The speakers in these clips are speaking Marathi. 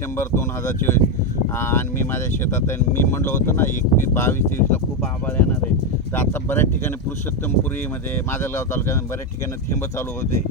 डिसेंबर 2024 आणि मी माझ्या शेतात आहे. मी म्हणलं होतं ना 21, 22, 23ला खूप आभाळ येणार आहे. तर आता बऱ्याच ठिकाणी पुरुषोत्तमपुरीमध्ये माजलगाव तालुक्यात बऱ्याच ठिकाणी थेंब चालू होते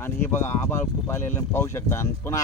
आणि हे बघा आभाळ खूप आलेलं पाहू शकता. आणि पुन्हा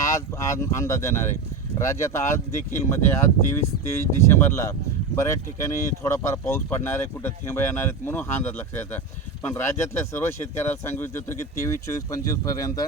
आज अंदाज येणार आहे राज्यात. आज देखील म्हणजे आज 23 डिसेंबरला बऱ्याच ठिकाणी थोडाफार पाऊस पडणार आहे, कुठं थेंब येणार आहेत म्हणून हा अंदाज लक्षात येतात. पण राज्यातल्या सर्व शेतकऱ्याला सांगू इच्छितो की 23, 24, 25पर्यंत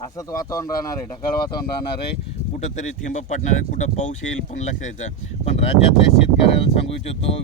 असंच वातावरण राहणार आहे, ढगाळ वातावरण राहणार आहे. कुठंतरी थेंब पडणार आहे, कुठं पाऊस येईल पण लक्षात यायचं. पण राज्यातल्या शेतकऱ्याला सांगू इच्छितो,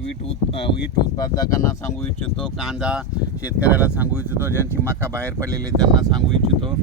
वीट उत्पादकांना सांगू इच्छितो, कांदा शेतकऱ्याला सांगू इच्छितो, ज्यांची मका बाहेर पडलेली त्यांना सांगू इच्छितो,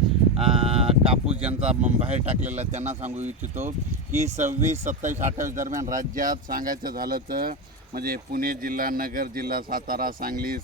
कापूस ज्यांचा बाहेर टाकलेला त्यांना सांगू इच्छितो की 26, 27, 28 दरम्यान राज्यात सांगायचं झालं तर म्हणजे पुणे जिल्हा, नगर जिल्हा, सातारा, सांगली,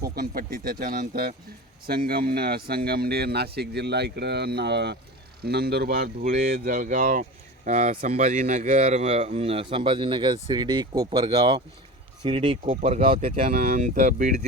कोकणपट्टी, त्याच्यानंतर संगमनेर, नाशिक जिल्हा, इकडं नंदुरबार, धुळे, जळगाव, संभाजीनगर, शिर्डी, कोपरगाव, त्याच्यानंतर बीड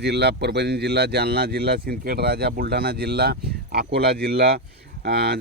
जिल्हा, परभणी जिल्हा, जालना जिल्हा, सिंदखेड राजा, बुलढाणा जिल्हा, अकोला जिल्हा,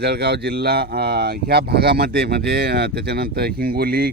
जळगाव जिल्हा, ह्या भागामध्ये म्हणजे त्याच्यानंतर हिंगोली,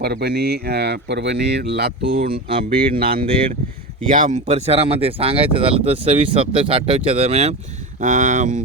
परभणी, लातूर, बीड, नांदेड या परिसरामध्ये सांगायचं झालं तर 26, 27, 28च्या दरम्यान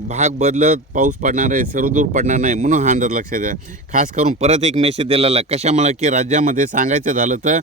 भाग बदलत पाऊस पडणार आहे, सर्वदूर पडणार नाही म्हणून हा अंदाज लक्षात द्या. खास करून परत एक मेसेज दिलेला कशामुळे की राज्यामध्ये सांगायचं झालं तर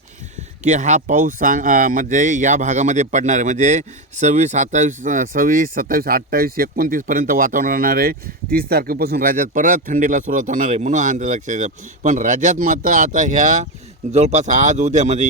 की हा पाऊस म्हणजे या भागामध्ये पडणार आहे म्हणजे 26, 27, 28, 29पर्यंत वातावरण राहणार आहे. 30 तारखेपासून राज्यात परत थंडीला सुरुवात होणार आहे म्हणून हा अंदाज लक्षात द्या. पण राज्यात मात्र आता ह्या जवळपास आज उद्या म्हणजे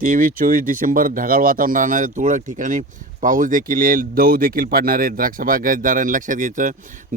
23, 24 डिसेंबर ढगाळ वातावरण राहणार आहे. तुरळक ठिकाणी पाऊस देखील येईल, दव देखील पडणार आहे. द्राक्षबागायतदारांनी लक्षात घ्यायचं,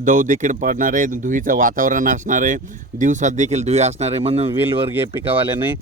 दव देखील पडणार आहे, धुळीचं वातावरण असणार आहे, दिवसात देखील धुळी असणार आहे म्हणून वेलवर्गीय पिकावाल्याने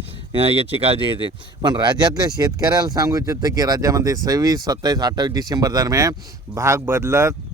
याची काळजी घेते. पण राज्यातल्या शेतकऱ्याला सांगू इच्छितं की राज्यामध्ये 26, 27, 28 डिसेंबर दरम्यान भाग बदलत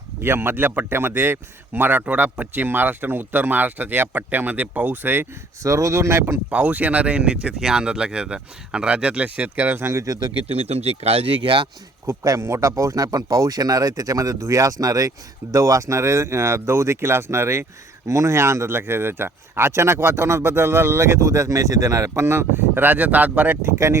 या मधल्या पट्ट्यामध्ये मराठवाडा, पश्चिम महाराष्ट्र आणि उत्तर महाराष्ट्राच्या या पट्ट्यामध्ये पाऊस आहे. सर्वदूर नाही पण पाऊस येणार आहे निश्चित, हे अंदाज लक्षात येतं. आणि राज्यातल्या शेतकऱ्याला सांगितलं होतं की तुम्ही तुमची काळजी घ्या. खूप काय मोठा पाऊस नाही पण पाऊस येणार आहे, त्याच्यामध्ये धुया असणार आहे, दव देखील असणार आहे म्हणून हे अंदाज लक्षात द्यायचा. अचानक वातावरणात बदलला लगेच उद्याच मेसेज देणार आहे. पण राज्यात आज बऱ्याच ठिकाणी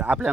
आपल्या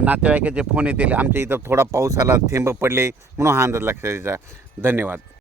नातेवाईकाचे फोन येतील, आमच्या इथं थोडा पाऊस आला, थेंब पडले म्हणून हा अंदाज लक्षात द्यायचा. धन्यवाद.